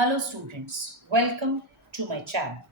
Hello students, welcome to my channel.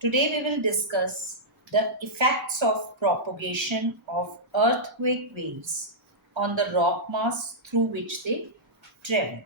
Today we will discuss the effects of propagation of earthquake waves on the rock mass through which they travel.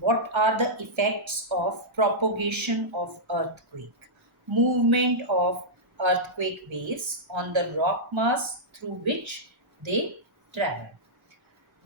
What are the effects of propagation of earthquake? Movement of earthquake waves on the rock mass through which they travel.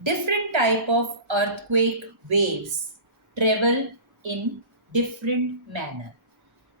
Different type of earthquake waves travel in different manner.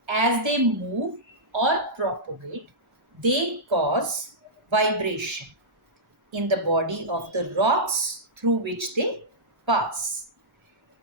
As they move or propagate, they cause vibration in the body of the rocks through which they pass.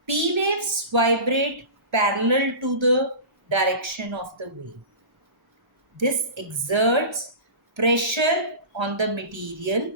P waves vibrate parallel to the direction of the wave. This exerts pressure on the material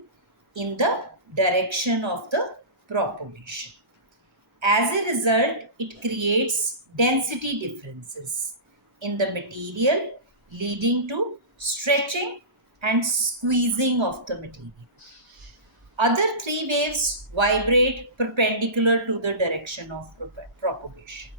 in the direction of the propagation. As a result, it creates density differences in the material, leading to stretching and squeezing of the material. Other three waves vibrate perpendicular to the direction of propagation.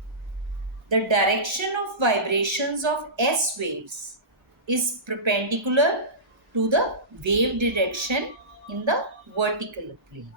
The direction of vibrations of S waves is perpendicular to the wave direction in the vertical plane.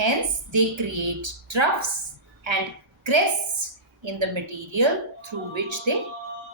Hence, they create troughs and crests in the material through which they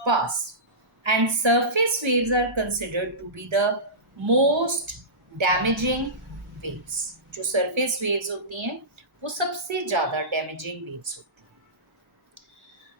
pass. And surface waves are considered to be the most damaging waves. जो surface waves होती हैं वो सबसे ज़्यादा damaging waves होती हैं.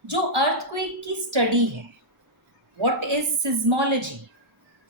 जो earthquake की study है, what is seismology?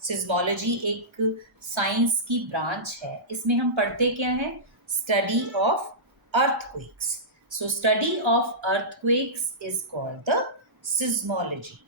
सिज्मोलॉजी एक साइंस की ब्रांच है. इसमें हम पढ़ते क्या है? Study of earthquakes. So study of earthquakes is called the seismology.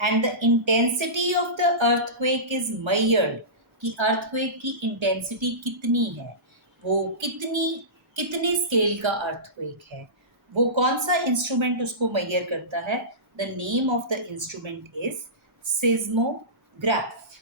And the intensity of the earthquake is measured कि अर्थक्वेक की इंटेंसिटी कितनी है, वो कितने स्केल का अर्थक्वेक है, वो कौन सा इंस्ट्रूमेंट उसको मेजर करता है. The name of the instrument is seismograph.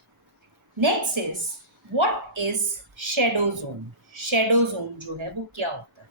Next is what is shadow zone. Shadow zone जो है वो क्या होता है?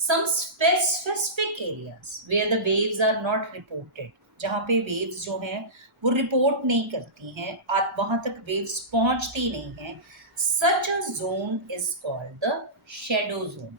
Some specific areas where the waves are not reported. जहाँ पे वेव्स जो हैं वो रिपोर्ट नहीं करती हैं, वहां तक वेव्स पहुंचती नहीं हैं. Such a zone is called the shadow zone.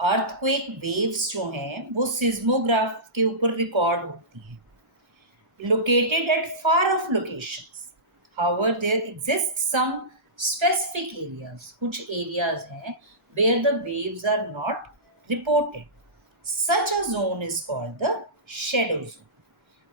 Earthquake waves जो हैं वो सिज्मोग्राफ के ऊपर रिकॉर्ड होती हैं, located at far off locations. However, there exist some specific areas, कुछ areas हैं where the waves are not reported. Such a zone is called the shadow zone.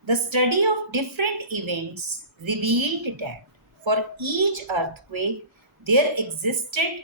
The study of different events revealed that for each earthquake there existed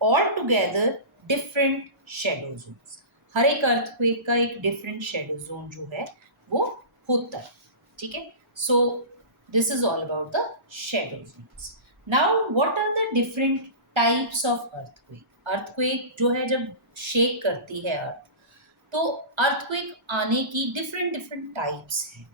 altogether different shadow zones. हर एक earthquake का एक different shadow zone जो है वो होता है. ठीक है. So this is all about the shadow zones. Now what are the different types of earthquake. Earthquake जो है जब शेक करती है अर्थ, तो अर्थक्वेक आने की डिफरेंट डिफरेंट टाइप्स हैं.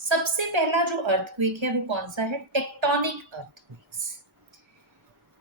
सबसे पहला जो अर्थक्वेक है वो कौन सा है? Tectonic earthquakes.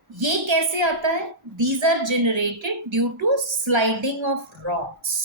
ये कैसे आता है? These are generated due to sliding of rocks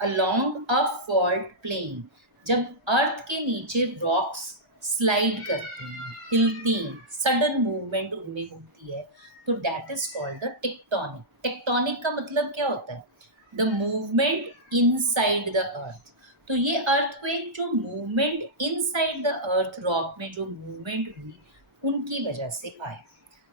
along a fault plane. जब अर्थ के नीचे रॉक्स स्लाइड करती हैं, हिलती हैं, सडन मूवमेंट उनमें होती है, तो that is called the tectonic. Tectonic का मतलब क्या होता है? The movement inside the earth. तो ये अर्थक्वेक जो movement inside the earth, rock में जो मूवमेंट हुई उनकी वजह से आया.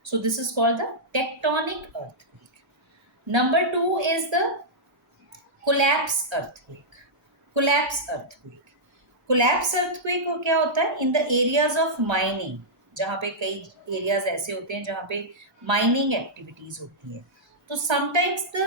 सो this is called the tectonic earthquake. Number 2 is the collapse earthquake. Collapse earthquake. Collapse earthquake को क्या होता है? In the areas of mining. जहाँ पे कई एरियाज ऐसे होते हैं जहाँ पे माइनिंग एक्टिविटीज होती है, तो sometimes the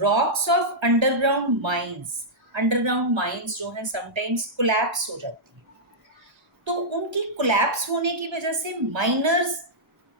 rocks of underground mines जो है समटाइम्स कोलैप्स हो जाती है. तो उनकी कोलैप्स होने की वजह से माइनर्स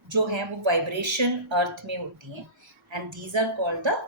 जो है वो वाइब्रेशन अर्थ में होती हैं, and these are called the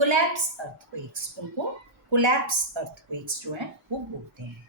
collapse earthquakes. उनको कोलैप्स अर्थक्वेक्स जो हैं वो बोलते हैं.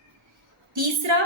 तीसरा,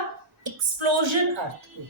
एक्सप्लोजन अर्थक्वेक.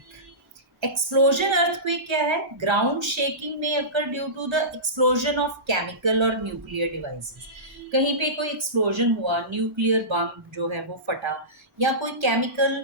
एक्सप्लोजन अर्थक्वेक क्या है? ग्राउंड शेकिंग में occur due to the explosion of chemical और न्यूक्लियर डिवाइसेस। कहीं पे कोई एक्सप्लोजन हुआ, न्यूक्लियर बम जो है वो फटा, या कोई केमिकल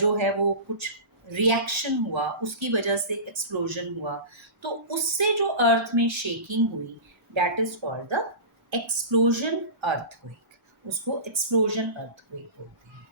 जो है वो कुछ रिएक्शन हुआ, उसकी वजह से एक्सप्लोजन हुआ, तो उससे जो अर्थ में शेकिंग हुई, that is called the explosion earthquake. उसको एक्सप्लोजन अर्थक्वेक बोलते हैं।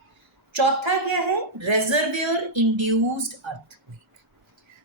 चौथा क्या है? Reservoir induced earthquake.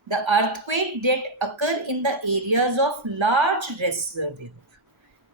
The earthquake that occur in the areas of large reservoir।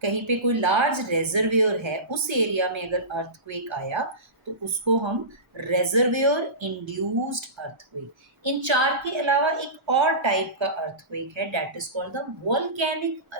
कहीं पे कोई लार्ज रेजर्वियर है, उस एरिया में अगर अर्थक्वेक आया तो उसको हम रेजर्वियर इंड्यूस्ड अर्थक्वेक। इन चार के अलावा एक और टाइप का अर्थक्वेक है, that is called the volcanic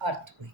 earthquake.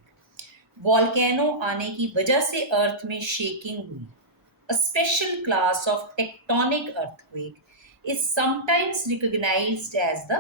Volcano आने की वजह से अर्थ में शेकिंग हुई। A special class of tectonic earthquake is sometimes recognized as the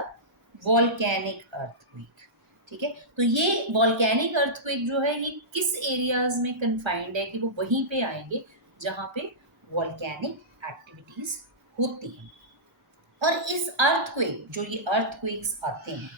volcanic earthquake। ठीक है, तो ये वॉल्केनिक अर्थक्वेक जो है ये किस एरियाज में कन्फाइंड है कि वो वहीं पे आएंगे जहां पे वॉल्केनिक एक्टिविटीज होती हैं। और इस अर्थक्वेक, जो ये अर्थक्वेक्स आते हैं,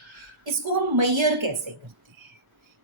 इसको हम मेजर कैसे करते हैं?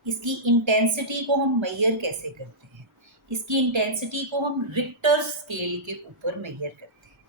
इसकी इंटेंसिटी को हम मेजर कैसे करते हैं? इसकी इंटेंसिटी को हम रिक्टर स्केल के ऊपर मेजर करते हैं।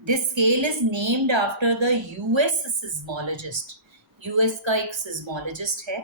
This scale is named after the US seismologist. US का एक सिज्मोलॉजिस्ट है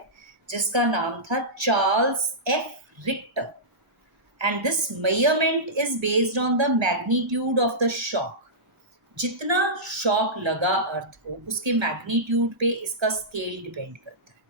जिसका नाम था Charles F Richter. And this measurement is based on the magnitude of the shock. जितना शॉक लगा अर्थ को, उसके मैग्नीट्यूड पे इसका स्केल डिपेंड करता है।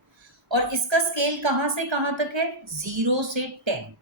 और इसका स्केल कहाँ से कहाँ तक है? 0 से 10।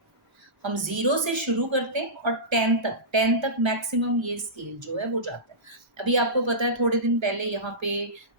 हम 0 से शुरू करते हैं और 10 तक मैक्सिमम ये स्केल जो है वो जाता है। अभी आपको पता है, थोड़े दिन पहले यहाँ पे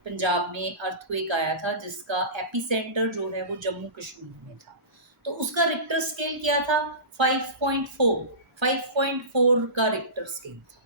पंजाब में अर्थक्वेक आया था जिसका एपिसेंटर जो है वो जम्मू कश्मीर में था। तो उसका रिक्टर स्केल क्या था? 5.4। 5.4 का रिक्टर स्केल था।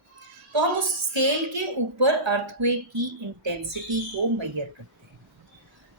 तो हम उस स्केल के ऊपर अर्थक्वेक की इंटेंसिटी को मेजर करते हैं।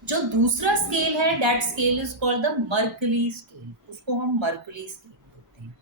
जो दूसरा स्केल है, that scale is called the Mercalli scale. उसको हम मर्कली स्केल बोलते हैं।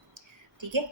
ठीक है,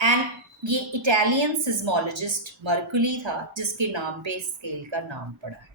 एंड ये इटालियन सिज्मोलॉजिस्ट मर्कुली था जिसके नाम पे इस स्केल का नाम पड़ा है।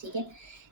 ठीक है,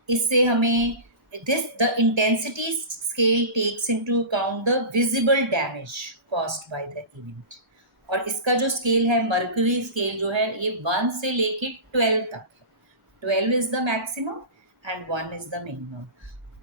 इससे हमें this the intensity scale takes into account the visible damage caused by the event. और इसका जो स्केल है, मर्करी स्केल जो है, ये 1 से लेके 12 तक है। 12 is the maximum and 1 is the minimum.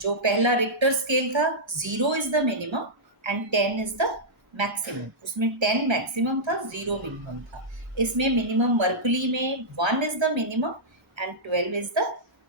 जो पहला रिक्टर स्केल था, 0 is the minimum and 10 is the maximum. उसमें 10 मैक्सिमम था, 0 मिनिमम था। इसमें मिनिमम मर्कली में 1 is the minimum and 12 is the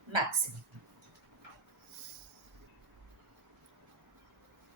maximum.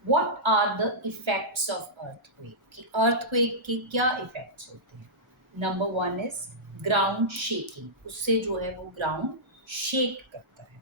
What are the effects of earthquake? कि earthquake के क्या effects होते हैं? Number 1 is ground shaking। उससे जो है वो ground shake करता है।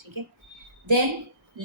ठीक है, then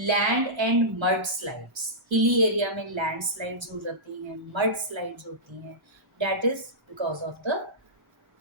land and mud slides। hilly area में landslides हो जाती हैं, mud slides होती हैं, that is because of the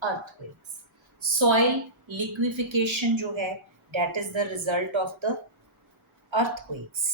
earthquakes। soil liquefaction जो है, that is the result of the earthquakes।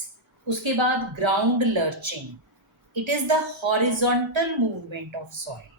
उसके बाद ground lurching. It is the horizontal movement of soil.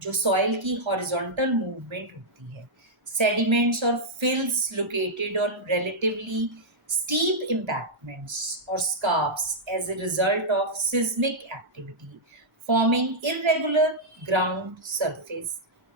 जो सॉइल की हॉरिजॉन्टल मूवमेंट होती है। सेडिमेंट्स और fills located on relatively steep embankments or scarps as a result of seismic activity, forming irregular ground surface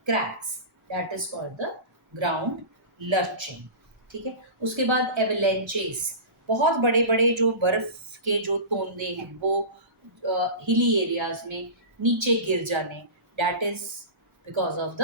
cracks, that is called the ground lurching। ठीक है, उसके बाद एवलेंचेस। बहुत बड़े बड़े जो बर्फ के जो तोंदे हैं वो हिली एरियाज में नीचे गिर जाने, that is because of the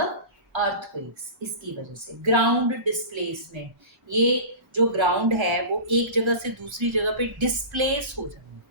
earthquakes. इसकी वजह से ग्राउंड डिस्प्लेसमेंट, ये जो ग्राउंड है वो एक जगह से दूसरी जगह पे डिस्प्लेस हो जानी,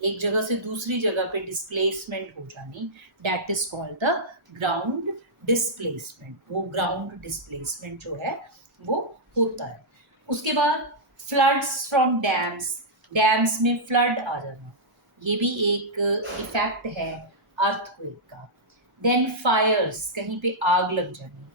एक जगह से दूसरी जगह पे डिस्प्लेसमेंट हो जानी, that is called the ground displacement. वो ग्राउंड डिस्प्लेसमेंट जो है वो होता है। उसके बाद फ्लड्स फ्रॉम डैम्स। डैम्स में फ्लड आ जाना, ये भी एक इफेक्ट है अर्थक्वेक का। देन फायर्स, कहीं पे आग लग जानी,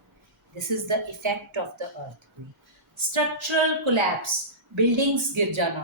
this is the effect of the earthquake. Structural collapse, buildings गिर जाना।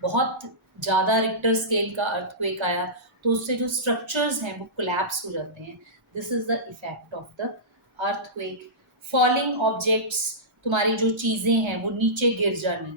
बहुत ज़्यादा रिक्टर स्केल का अर्थक्वेक आया तो उससे जो स्ट्रक्चर्स हैं वो कोलैप्स हो जाते हैं, this is the effect of the earthquake. Falling objects, तुम्हारी जो चीजें हैं वो नीचे गिर जानी,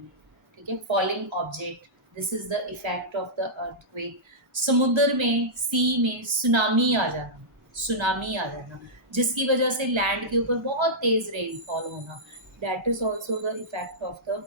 ठीक है, falling object, this is the effect of the earthquake. समुद्र में, सी में सुनामी आ जाना, सुनामी आ जाना, जिसकी वजह से लैंड के ऊपर बहुत तेज रेनफॉल होना, that is also the effect of the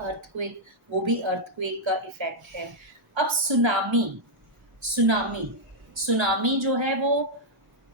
earthquake, वो भी अर्थक्वेक का इफेक्ट है। अब सुनामी, सुनामी, सुनामी जो है वो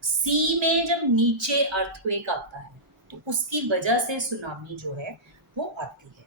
सी में जब नीचे अर्थक्वेक आता है तो उसकी वजह से सुनामी जो है वो आती है।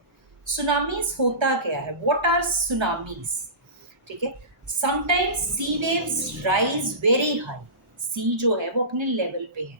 सुनामीज होता क्या है, व्हाट आर सुनामीज, ठीक है। समटाइम्स सी वेव्स राइज वेरी हाई, सी जो है वो अपने लेवल पे है,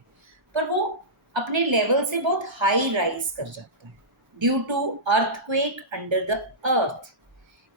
पर वो अपने लेवल से बहुत हाई राइज कर जाता है due to earthquake under the earth.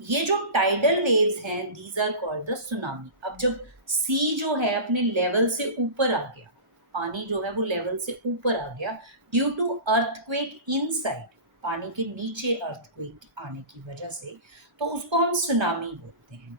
ये जो टाइडल वेव्स हैं these are called the tsunami. अब जब सी जो है अपने लेवल से ऊपर आ गया, पानी जो है वो लेवल से ऊपर आ गया ड्यू टू अर्थक्वेक इनसाइड, पानी के नीचे अर्थक्वेक आने की वजह से, तो उसको हम सुनामी बोलते हैं।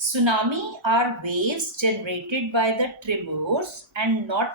Tsunami are waves generated by the tremors and not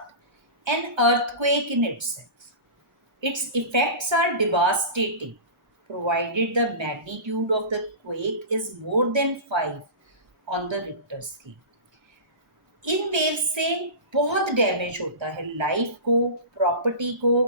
an earthquake in itself. Its effects are devastating, provided the magnitude of the quake is more than 5 on the Richter scale. In wave से बहुत damage होता है life को, property को,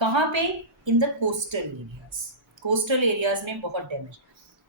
कहाँ पे, in the coastal areas, coastal areas में बहुत डैमेज।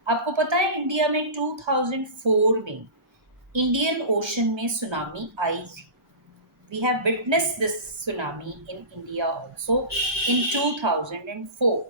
आपको पता है इंडिया में 2004 में इंडियन ओशन में सुनामी आई थी। We have witnessed this tsunami in India also in 2004.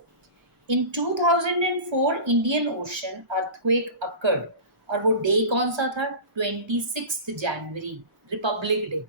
In 2004 Indian Ocean earthquake occurred और वो डे कौन सा था, 26 जनवरी, रिपब्लिक डे,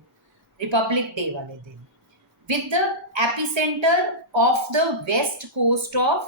रिपब्लिक डे वाले दिन, with the epicenter of the west coast of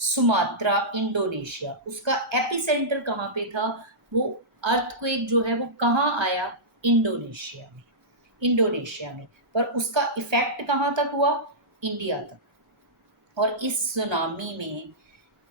Sumatra, Indonesia. उसका एपिसेंटर कहाँ पे था, वो अर्थक्वेक जो है वो कहाँ आया, इंडोनेशिया में, इंडोनेशिया में, पर उसका इफेक्ट कहाँ तक हुआ, इंडिया तक। और इस सुनामी में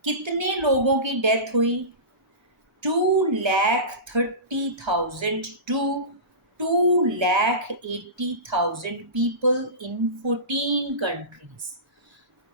कितने लोगों की डेथ हुई, 2,30,000 टू 2,80,000 पीपल इन 14 कंट्रीज।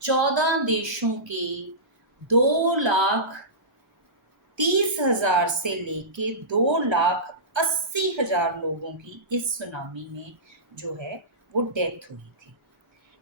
14 देशों के 2,30,000 से लेके 2,80,000 लोगों की इस सुनामी में जो है वो डेथ हुई थी।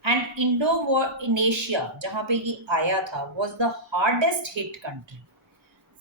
एंड इंडोनेशिया जहाँ पे ये आया था was the hardest hit country,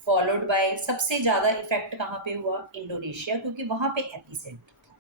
followed by, सबसे ज़्यादा इफेक्ट कहाँ पे हुआ, इंडोनेशिया, क्योंकि वहाँ पे एपिसेंटर था,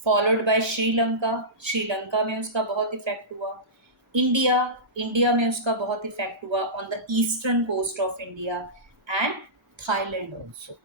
फॉलोड बाय श्रीलंका, श्रीलंका में उसका बहुत इफेक्ट हुआ, इंडिया, इंडिया में उसका बहुत इफेक्ट हुआ on the eastern coast of India, and Thailand also,